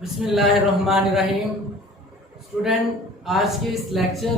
बिस्मिल्लाहिर्रहमानिर्रहीम। स्टूडेंट, आज के इस लेक्चर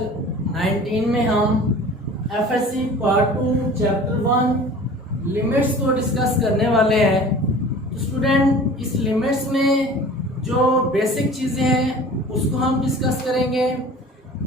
19 में हम एफएससी पार्ट 2 चैप्टर 1 लिमिट्स को डिस्कस करने वाले हैं। तो स्टूडेंट, इस लिमिट्स में जो बेसिक चीज़ें हैं उसको हम डिस्कस करेंगे।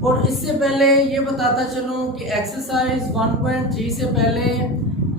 और इससे पहले ये बताता चलूँ कि एक्सरसाइज 1.3 से पहले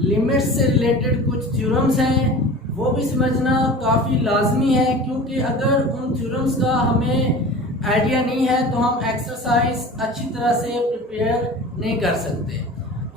लिमिट्स से रिलेटेड कुछ थ्योरम्स हैं, वो भी समझना काफ़ी लाजमी है, क्योंकि अगर उन थ्योरम्स का हमें आइडिया नहीं है तो हम एक्सरसाइज अच्छी तरह से प्रिपेयर नहीं कर सकते।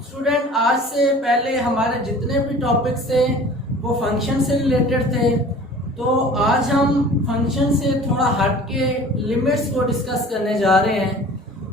स्टूडेंट, आज से पहले हमारे जितने भी टॉपिक्स थे वो फंक्शन से रिलेटेड थे, तो आज हम फंक्शन से थोड़ा हट के लिमिट्स को डिस्कस करने जा रहे हैं।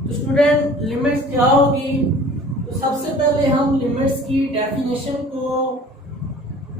तो स्टूडेंट, लिमिट्स क्या होगी? तो सबसे पहले हम लिमिट्स की डेफिनेशन को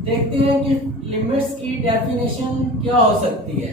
देखते हैं कि लिमिट्स की डेफिनेशन क्या हो सकती है।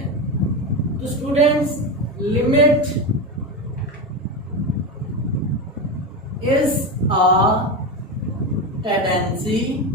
तो students, limit is a tendency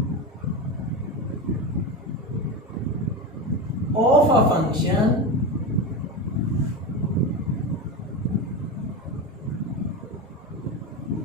of a function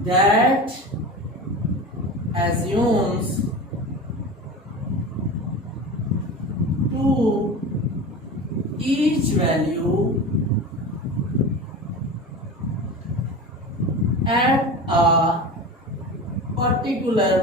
that assumes to each value at a particular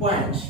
point।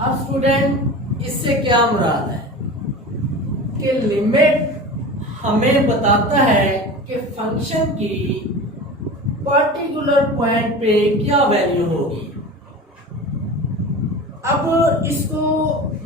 अब स्टूडेंट, इससे क्या मुराद है कि लिमिट हमें बताता है कि फंक्शन की पर्टिकुलर पॉइंट पे क्या वैल्यू होगी। अब इसको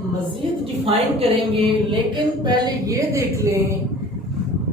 मजीद डिफाइन करेंगे, लेकिन पहले ये देख लें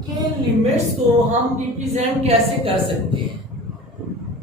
कि लिमिट्स को हम रिप्रेजेंट कैसे कर सकते हैं।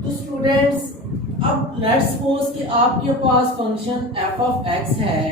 तो स्टूडेंट्स, अब लेट्स सपोज कि आपके पास फंक्शन f ऑफ x है,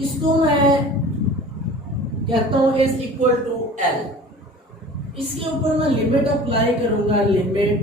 इसको मैं कहता हूं इज इक्वल टू l। इसके ऊपर मैं लिमिट अप्लाई करूंगा। लिमिट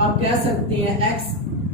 आप कह सकते हैं x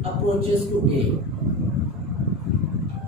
अप्रोचेस टू a।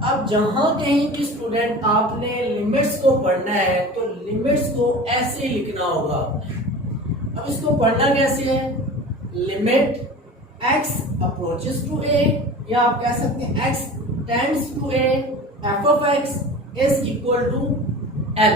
अब जहां कहीं भी स्टूडेंट आपने लिमिट्स को पढ़ना है तो लिमिट्स को ऐसे लिखना होगा। अब इसको पढ़ना कैसे है? Limit x approaches to a, या आप कह सकते हैं x tends to a, f of x is equal to l।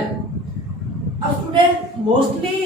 अब स्टूडेंट, मोस्टली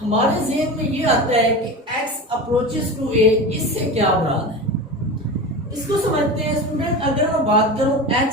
हमारे ज़हन में ये आता है कि x अप्रोचेस टू a, इससे क्या मुराद है? इसको समझते हैं स्टूडेंट। अगर मैं बात करूं x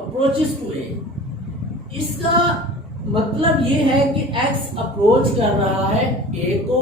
अप्रोचेस टू a, इसका मतलब ये है कि x अप्रोच कर रहा है a को,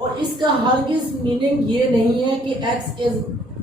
और इसका हरगिज मीनिंग ये नहीं है कि x is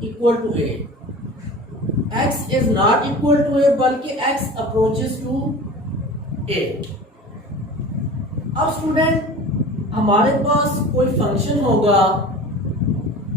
equal to a। x is not equal to a, बल्कि x अप्रोचेस टू a। अब स्टूडेंट, हमारे पास कोई फंक्शन होगा,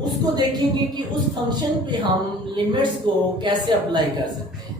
उसको देखेंगे कि उस फंक्शन पे हम लिमिट्स को कैसे अप्लाई कर सकते हैं।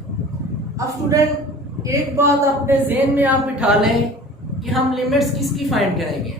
अब स्टूडेंट, एक बात अपने ज़हन में आप बिठा लें कि हम लिमिट्स किसकी फाइंड करेंगे।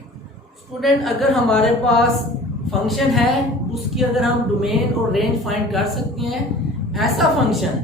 स्टूडेंट, अगर हमारे पास फंक्शन है, उसकी अगर हम डोमेन और रेंज फाइंड कर सकते हैं, ऐसा फंक्शन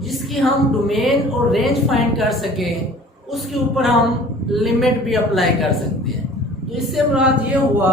जिसकी हम डोमेन और रेंज फाइंड कर सकें, उसके ऊपर हम लिमिट भी अप्लाई कर सकते हैं। तो इससे मुराद ये हुआ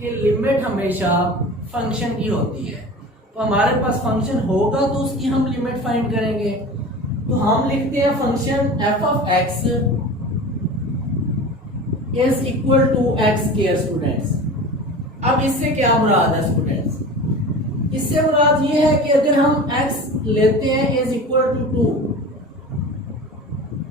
कि लिमिट हमेशा फंक्शन की होती है। तो हमारे पास फंक्शन होगा तो उसकी हम लिमिट फाइंड करेंगे। तो हम लिखते हैं function f of x is equal to x square. Students, अब इससे क्या मुराद है स्टूडेंट्स? इससे मुराद ये है कि अगर हम x लेते हैं is equal to 2,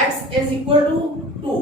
x is equal to 2,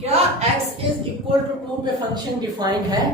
क्या x इज इक्वल टू 2 पे फंक्शन डिफाइंड है?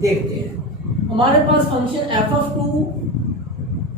देखते हैं। हमारे पास function f of 2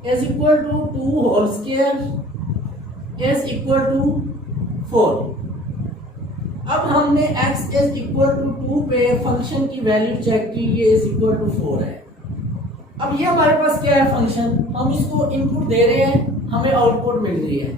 is equal to 2 whole square is equal to 4। अब हमने x इज इक्वल टू 2 पे फंक्शन की वैल्यू चेक की, ये इज इक्वल टू 4 है। अब ये हमारे पास क्या है? फंक्शन। हम इसको इनपुट दे रहे हैं, हमें आउटपुट मिल रही है।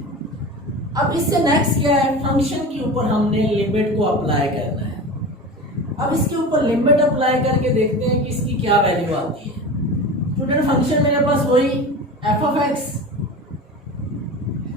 अब इससे नेक्स्ट क्या है? फंक्शन के ऊपर हमने लिमिट को अप्लाई करना है। अब इसके ऊपर लिमिट अप्लाई करके देखते हैं कि इसकी क्या वैल्यू आती है। स्टूडेंट फंक्शन मेरे पास वही F of x,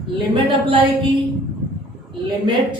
limit apply की, लिमिट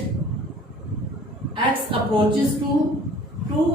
एक्स अप्रोचेस टू 2,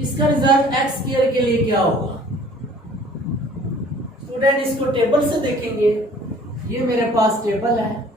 इसका रिजल्ट एक्स स्क्वायर के लिए क्या होगा। स्टूडेंट इसको टेबल से देखेंगे, ये मेरे पास टेबल है,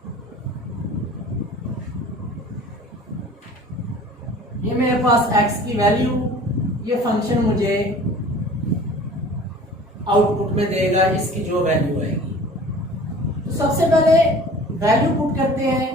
ये मेरे पास x की वैल्यू, ये फंक्शन मुझे आउटपुट में देगा इसकी जो वैल्यू आएगी। तो सबसे पहले वैल्यू पुट करते हैं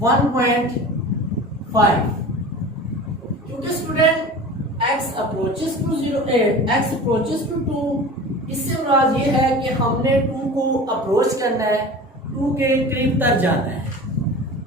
1.5, क्योंकि student x approaches to 0, x approaches to 2, इससे मुराद ये है कि हमने 2 को अप्रोच करना है, 2 के करीब तक जाना है।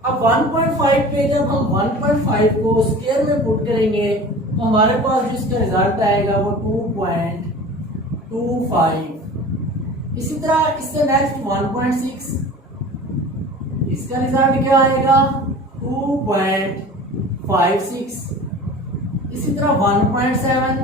अब 1.5 पे जब हम 1.5 को स्क्वायर में पुट करेंगे तो हमारे पास जो इसका रिजल्ट आएगा वो 2.25। इसी तरह इससे नेक्स्ट 1.6, इसका रिजल्ट क्या आएगा 2.56। इसी तरह 1.7,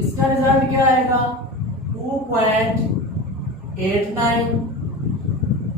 इसका रिजल्ट क्या आएगा 2.89।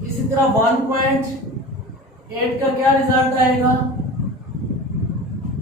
इसी तरह 1.8 का क्या रिजल्ट आएगा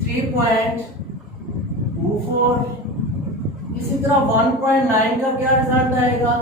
3.24। इसी तरह 1.9 का क्या रिजल्ट आएगा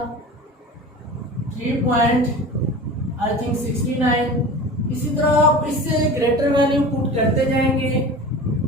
3.69। इसी तरह आप इससे ग्रेटर वैल्यू पुट करते जाएंगे,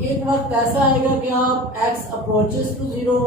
एक वक्त ऐसा आएगा कि आप x approaches to 0,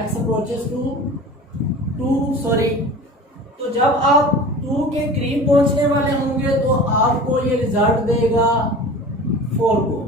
x approaches to 2, तो जब आप 2 के करीब पहुंचने वाले होंगे तो आपको ये रिजल्ट देगा 4 को।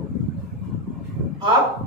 आप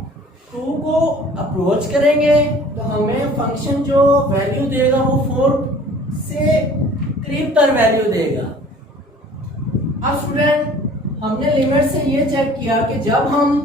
2 को अप्रोच करेंगे तो हमें फंक्शन जो वैल्यू देगा वो 4 से करीब तर वैल्यू देगा। अब स्टूडेंट हमने लिमिट से ये चेक किया कि जब हम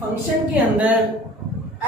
फंक्शन के अंदर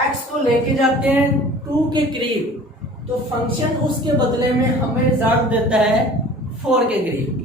x को लेके जाते हैं 2 के करीब तो फंक्शन उसके बदले में हमें रिजल्ट देता है 4 के करीब।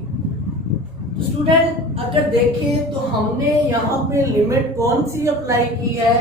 तो स्टूडेंट अगर देखें तो हमने यहाँ पे लिमिट कौन सी अप्लाई की है।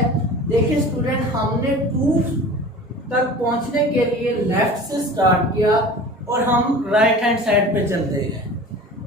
देखिए स्टूडेंट हमने 2 तक पहुंचने के लिए लेफ्ट से स्टार्ट किया और हम राइट हैंड साइड पे चलते गए।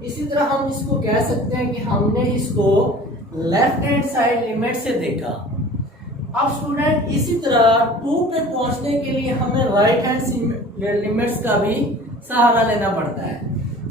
इसी तरह हम इसको कह सकते हैं कि हमने इसको लेफ्ट हैंड साइड लिमिट से देखा। अब स्टूडेंट इसी तरह 2 पे पहुंचने के लिए हमें राइट हैंड लिमिट्स का भी सहारा लेना पड़ता है।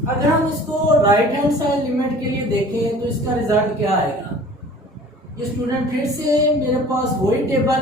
अगर हम इसको राइट हैंड साइड लिमिट के लिए देखें तो इसका रिजल्ट क्या आएगा। ये स्टूडेंट फिर से मेरे पास वही टेबल,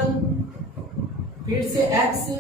फिर से x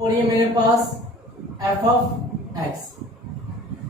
और ये मेरे पास f ऑफ x।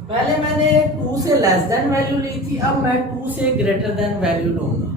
पहले मैंने 2 से लेस देन वैल्यू ली थी, अब मैं 2 से ग्रेटर देन वैल्यू लूंगा।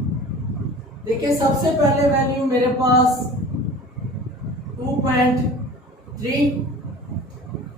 देखिए सबसे पहले वैल्यू मेरे पास 2.3,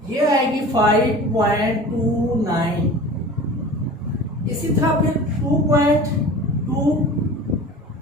ये आएगी 5.29। इसी तरह फिर 2.2,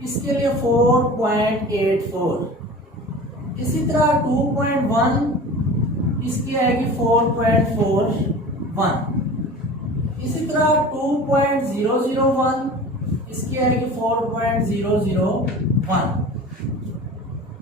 इसके लिए 4.84। इसी तरह 2.1, इसकी आएगी 4.41। इसी तरह 2.001, इसकी आएगी 4.001।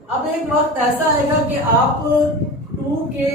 अब एक वक्त ऐसा आएगा कि आप 2 के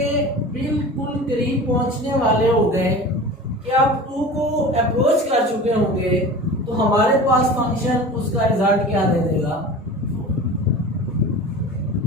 बिल्कुल करीब पहुंचने वाले हो गए कि आप 2 को अप्रोच कर चुके होंगे, तो हमारे पास फंक्शन उसका रिजल्ट क्या दे देगा।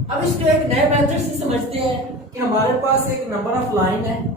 अब इसको एक नए मेथड से समझते हैं कि हमारे पास एक नंबर ऑफ लाइन है,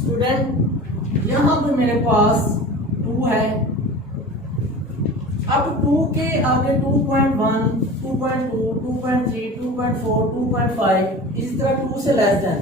स्टूडेंट यहां पे मेरे पास 2 है। अब 2 के आगे 2.1, 2.2, 2.3, 2.4, 2.5, इसी तरह 2 से लेस देन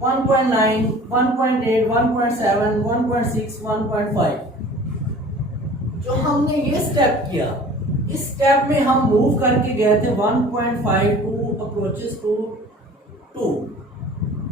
1.9, 1.8, 1.7, 1.6, 1.5। जो हमने ये स्टेप किया, इस स्टेप में हम मूव करके गए थे 1.5 टू अप्रोचेस टू 2।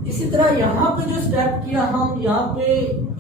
इसी तरह यहाँ पे जो स्टेप किया, हम यहाँ पे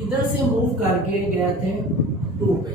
इधर से मूव करके गए थे 2 पे।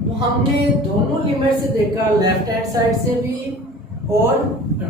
तो हमने दोनों लिमिट से देखा, लेफ्ट हैंड साइड से भी और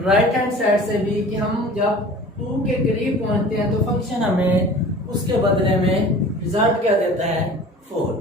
राइट हैंड साइड से भी, कि हम जब 2 के करीब पहुंचते हैं तो फंक्शन हमें उसके बदले में रिजल्ट क्या देता है 4।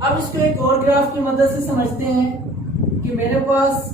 अब इसको एक और ग्राफ की मदद से समझते हैं कि मेरे पास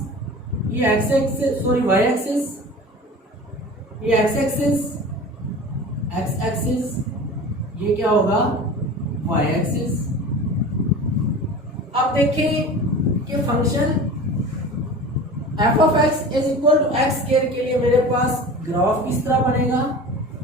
ये X axis sorry Y axis, ये एक्स एक्सिस, एक्स एक्सिस, ये क्या होगा वाई एक्सिस। अब देखिए कि function F of X is equal to X square के लिए मेरे पास ग्राफ किस तरह बनेगा,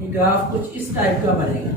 ये ग्राफ कुछ इस टाइप का बनेगा।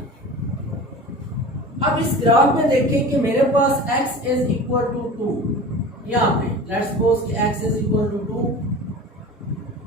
अब इस ग्राफ में देखें कि मेरे पास x इज इक्वल टू 2, यहाँ पे लेट्स सपोज कि x इज इक्वल टू 2,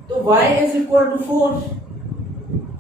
तो y इज इक्वल टू 4।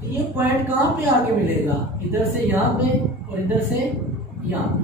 तो ये पॉइंट कहाँ पे आके मिलेगा, इधर से यहाँ पे और इधर से यहाँ पे।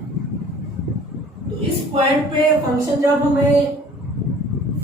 तो इस पॉइंट पे फंक्शन जब हमें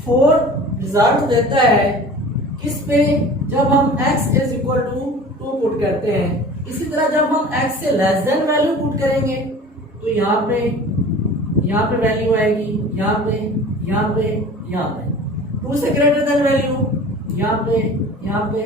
4 रिजल्ट देता है किस पे, जब हम x is equal to 2 put करते हैं। इसी तरह जब हम x से लेस देन वैल्यू पुट करेंगे तो यहाँ पे वैल्यू आएगी, यहाँ पे, यहाँ पे, यहाँ पे। 2 से ग्रेटर देन वैल्यू यहाँ पे, यहाँ पे,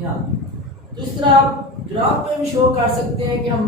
यहाँ पे। तो इस तरह आप ग्राफ पे भी शो कर सकते हैं कि हम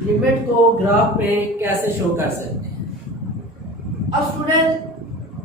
लिमिट को ग्राफ पे कैसे शो कर सकते हैं। अब स्टूडेंट,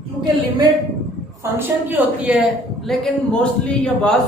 क्योंकि लिमिट फंक्शन की होती है, लेकिन मोस्टली या बाज़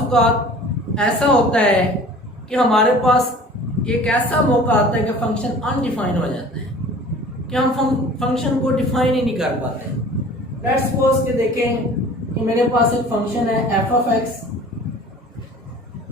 ऐसा होता है कि हमारे पास एक ऐसा मौका आता है कि फंक्शन अनडिफाइन हो जाता है, कि हम फंक्शन को डिफाइन ही नहीं कर पाते। लेट्स सपोज के देखें कि मेरे पास एक फंक्शन है F of X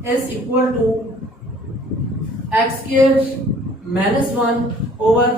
is equal to X square -1 over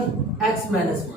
X -1।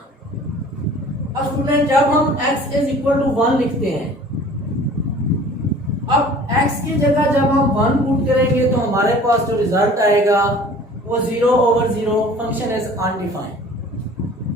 अब स्टूडेंट, जब हम x इज इक्वल टू 1 लिखते हैं, अब x की जगह जब हम 1 पुट करेंगे तो हमारे पास जो रिजल्ट आएगा वो 0 ओवर 0, फंक्शन इज अनडिफाइंड।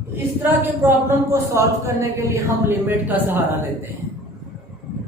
तो इस तरह के प्रॉब्लम को सॉल्व करने के लिए हम लिमिट का सहारा लेते हैं,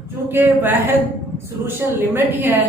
क्योंकि वाहिद सॉल्यूशन लिमिट ही है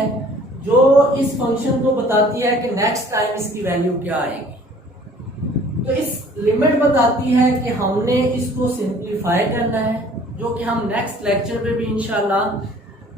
जो इस फंक्शन को बताती है कि नेक्स्ट टाइम इसकी वैल्यू क्या आएगी। तो इस लिमिट बताती है कि हमने इसको सिंप्लीफाई करना है, जो कि हम नेक्स्ट लेक्चर पे भी इंशाल्लाह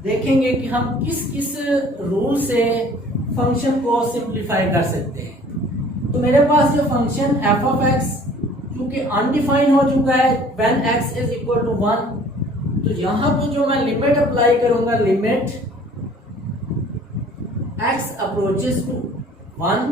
देखेंगे कि हम किस किस रूल से फंक्शन को सिंप्लीफाई कर सकते हैं। तो मेरे पास जो फंक्शन एफ ऑफ एक्स क्योंकि अनडिफाइन हो चुका है when X is equal to 1, तो यहाँ पे जो मैं लिमिट अप्लाई करूंगा, limit X approaches to 1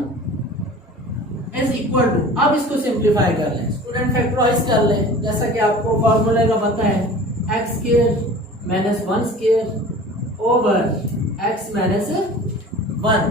is equal to, अब इसको सिंप्लीफाई कर लें स्टूडेंट, फैक्टराइज कर लें, जैसा कि आपको फॉर्मूले का पता है, x square -1 square over X -1।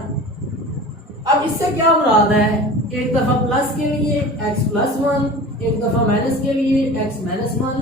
अब इससे क्या मुराद है, एक दफा प्लस के लिए x +1, एक दफा माइनस के लिए x -1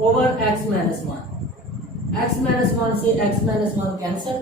ओवर x -1, x -1 से x -1 कैंसिल।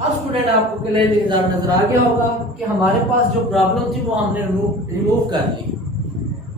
अब स्टूडेंट, आपको क्लियरली नजर आ गया होगा कि हमारे पास जो प्रॉब्लम थी वो हमने रिमूव कर ली।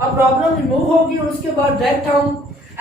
अब प्रॉब्लम रिमूव होगी और उसके बाद डायरेक्ट हम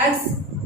x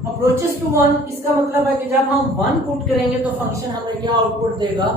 अप्रोचेस टू 1, इसका मतलब है कि जब हम 1 पुट करेंगे तो फंक्शन हमें क्या आउटपुट देगा,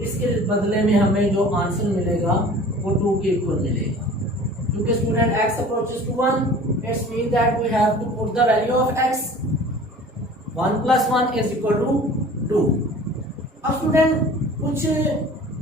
इसके बदले में हमें जो आंसर मिलेगा वो 2 के इक्वल मिलेगा। क्योंकि student x approaches to 1, it's mean that we have to put the value of x, 1 + 1 is equal to 2। अब स्टूडेंट, कुछ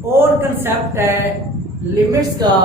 और कंसेप्ट है लिमिट्स का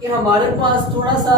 कि हमारे पास थोड़ा सा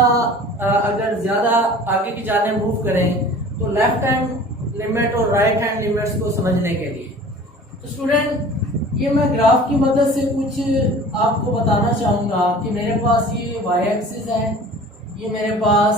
अगर ज्यादा आगे की जाने मूव करें तो लेफ्ट हैंड लिमिट और राइट हैंड लिमिट्स को समझने के लिए। तो स्टूडेंट, ये मैं ग्राफ की मदद से कुछ आपको बताना चाहूँगा कि मेरे पास ये y एक्सिस है, ये मेरे पास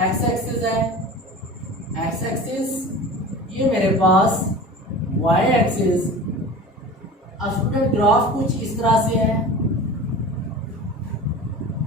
x एक्सिस है, x एक्सिस, ये मेरे पास y एक्सिस। अब स्टूडेंट, ग्राफ कुछ इस तरह से है।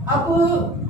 अब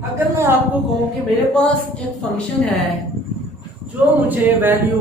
अगर मैं आपको कहूँ कि मेरे पास एक फंक्शन है जो मुझे वैल्यू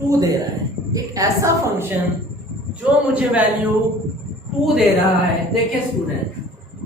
2 दे रहा है, एक ऐसा फंक्शन जो मुझे वैल्यू 2 दे रहा है। देखिए स्टूडेंट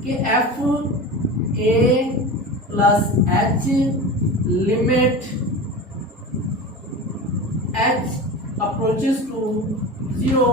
कि F A plus H limit H approaches to 0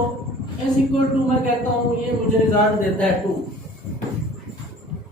is equal to, मैं कहता हूँ ये मुझे रिजल्ट देता है 2।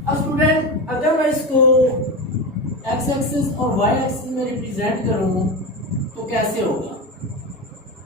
अब स्टूडेंट, अगर मैं इसको एक्स एक्सिस और वाई एक्सिस में रिप्रेजेंट करूँ तो कैसे होगा,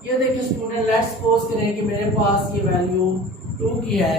ये देखिए स्टूडेंट, लेट्स सपोज करें कि मेरे पास ये वैल्यू 2 की है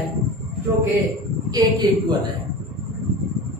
जो कि a के इक्वल है।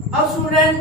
अब स्टूडेंट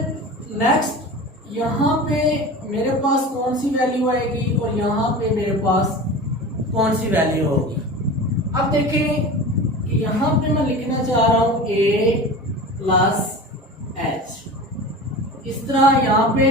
नेक्स्ट यहाँ पे मेरे पास कौन सी वैल्यू आएगी और यहाँ पे मेरे पास कौन सी वैल्यू होगी। अब देखें यहाँ पे मैं लिखना चाह रहा हूँ a प्लस h, इस तरह यहाँ पे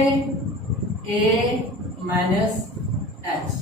a माइनस h।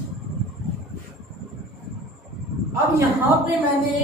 अब यहाँ पे मैंने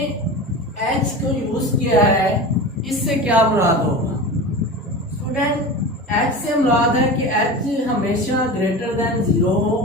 h को यूज किया है, इससे क्या मुराद होगा स्टूडेंट, h से मुराद है कि h हमेशा ग्रेटर देन 0 हो,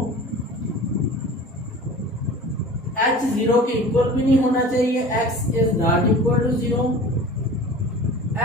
h 0 के इक्वल भी नहीं होना चाहिए, x is not equal to 0,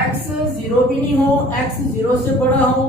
x 0 भी नहीं हो, x 0 से बड़ा हो,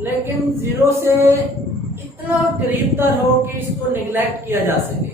लेकिन 0 से इतना करीब तर हो कि इसको निगलेक्ट किया जा सके।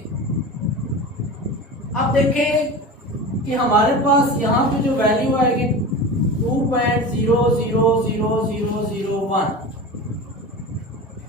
अब देखें कि हमारे पास यहाँ पे जो वैल्यू आएगी 2.000001,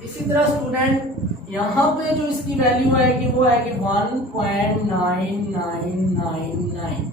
इसी तरह स्टूडेंट यहाँ पे जो इसकी वैल्यू आएगी वो आएगी 1.9999।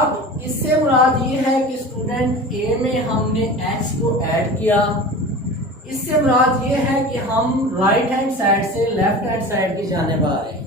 अब इससे मुराद ये है कि स्टूडेंट ए में हमने h को ऐड किया, इससे मुराद ये है कि हम राइट हैंड साइड से लेफ्ट हैंड साइड की जानिब आ रहे हैं।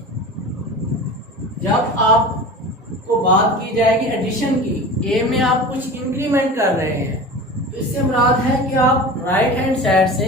जब आपको बात की जाएगी एडिशन की, ए में आप कुछ इंक्रीमेंट कर रहे हैं, तो इससे मुराद है कि आप राइट हैंड साइड से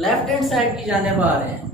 लेफ्ट हैंड साइड की जानिब आ रहे हैं।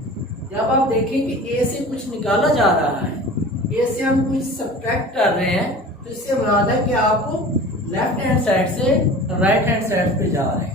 जब आप देखें कि ए से कुछ निकाला जा रहा है, ए से हम कुछ सब्ट्रैक्ट कर रहे हैं, तो इससे मुराद है कि आप लेफ्ट हैंड साइड से राइट हैंड साइड पे जा रहे हैं।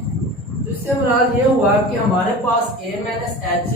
तो इससे मुराद ये हुआ कि हमारे पास a माइनस एच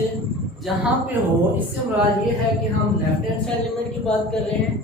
जहाँ पे हो, इससे मुराद ये है कि हम लेफ्ट हैंड साइड लिमिट की बात कर रहे हैं।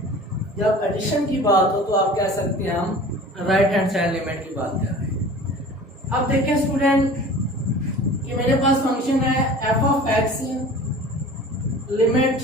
जब एडिशन की बात हो तो आप कह सकते हैं हम राइट हैंड साइड लिमिट की बात कर रहे हैं। अब देखें स्टूडेंट कि मेरे पास फंक्शन है f of x limit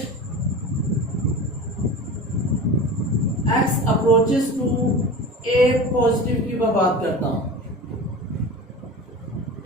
x approaches to a positive की मैं बात करता हूं,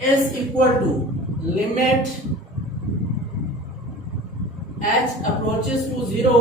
is equal to limit h approaches to 0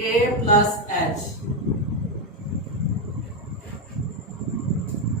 a plus h।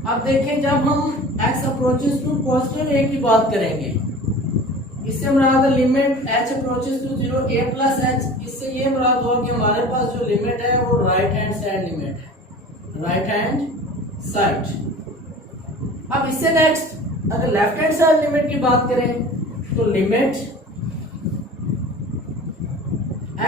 अब देखें जब हम x approaches to positive a की बात करेंगे, इससे मुराद है limit h approaches to 0 a plus h। इससे ये मुराद होगा कि हमारे पास जो लिमिट है वो राइट हैंड साइड लिमिट है, राइट हैंड साइड। अब इससे नेक्स्ट अगर लेफ्ट हैंड साइड लिमिट की बात करें तो limit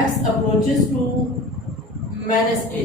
x approaches to minus a।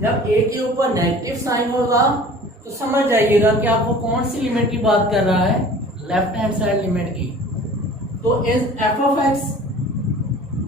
जब a के ऊपर नेगेटिव साइन होगा तो समझ जाइएगा कि आपको कौन सी लिमिट की बात कर रहा है, लेफ्ट हैंड साइड लिमिट की। तो is f of x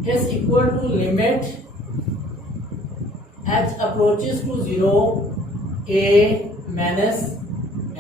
is equal to limit h approaches to 0 a minus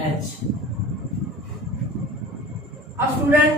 h। अब स्टूडेंट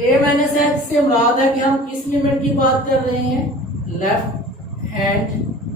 a माइनस h से मुराद है कि हम किस लिमिट की बात कर रहे हैं, left hand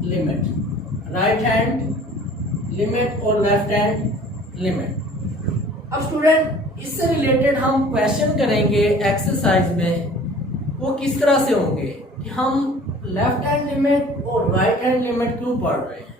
limit, right hand limit और लेफ्ट हैंड लिमिट। अब स्टूडेंट इससे रिलेटेड हम क्वेश्चन करेंगे एक्सरसाइज में, वो किस तरह से होंगे कि हम लेफ्ट हैंड लिमिट और राइट हैंड लिमिट क्यों पढ़ रहे हैं,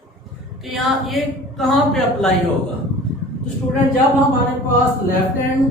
तो यहाँ ये कहाँ पे अप्लाई होगा। तो स्टूडेंट जब हमारे पास left hand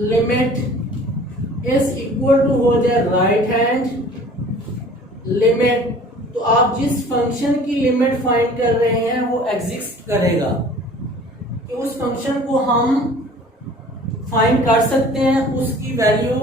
limit is equal to हो जाए राइट हैंड लिमिट, तो आप जिस फंक्शन की लिमिट फाइंड कर रहे हैं वो एग्जिस्ट करेगा, कि उस फंक्शन को हम फाइंड कर सकते हैं, उसकी वैल्यू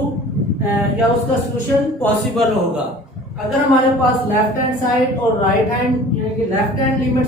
या उसका सॉल्यूशन पॉसिबल होगा। अगर हमारे पास लेफ्ट हैंड साइड और right hand left hand limit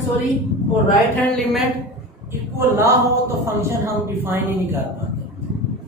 और राइट हैंड लिमिट इक्वल ना हो तो फंक्शन हम डिफाइन ही नहीं कर पाते।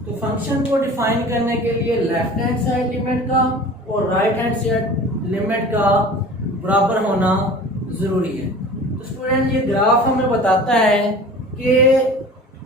तो फंक्शन को डिफाइन करने के लिए लेफ्ट हैंड साइड लिमिट का और राइट हैंड साइड लिमिट का बराबर होना जरूरी है। तो स्टूडेंट ये ग्राफ हमें बताता है कि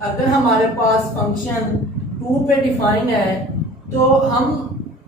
अगर हमारे पास फंक्शन 2 पे डिफाइन है तो हम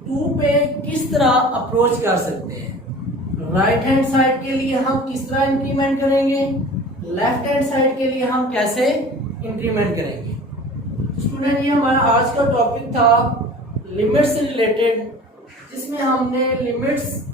2 पे किस तरह अप्रोच कर सकते हैं। राइट हैंड साइड के लिए हम किस तरह इंक्रीमेंट करेंगे, लेफ्ट हैंड साइड के लिए हम कैसे इंक्रीमेंट करेंगे। स्टूडेंट ये हमारा आज का टॉपिक था लिमिट से रिलेटेड, जिसमें हमने लिमिट्स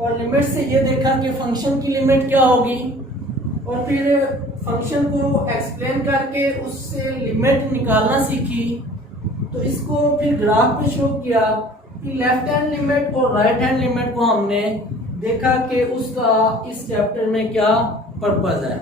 और लिमिट से ये देखा कि फंक्शन की लिमिट क्या होगी, और फिर फंक्शन को एक्सप्लेन करके उससे लिमिट निकालना सीखी। तो इसको फिर ग्राफ पे शो किया कि लेफ्ट हैंड लिमिट और राइट हैंड लिमिट को हमने देखा कि उसका इस चैप्टर में क्या पर्पस है।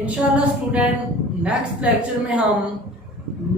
इंशाल्लाह स्टूडेंट नेक्स्ट लेक्चर में हम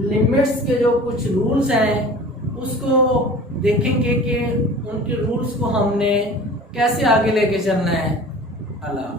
लिमिट्स के जो कुछ रूल्स हैं उसको देखेंगे कि उनके रूल्स को हमने कैसे आगे लेके चलना है। अल्लाह।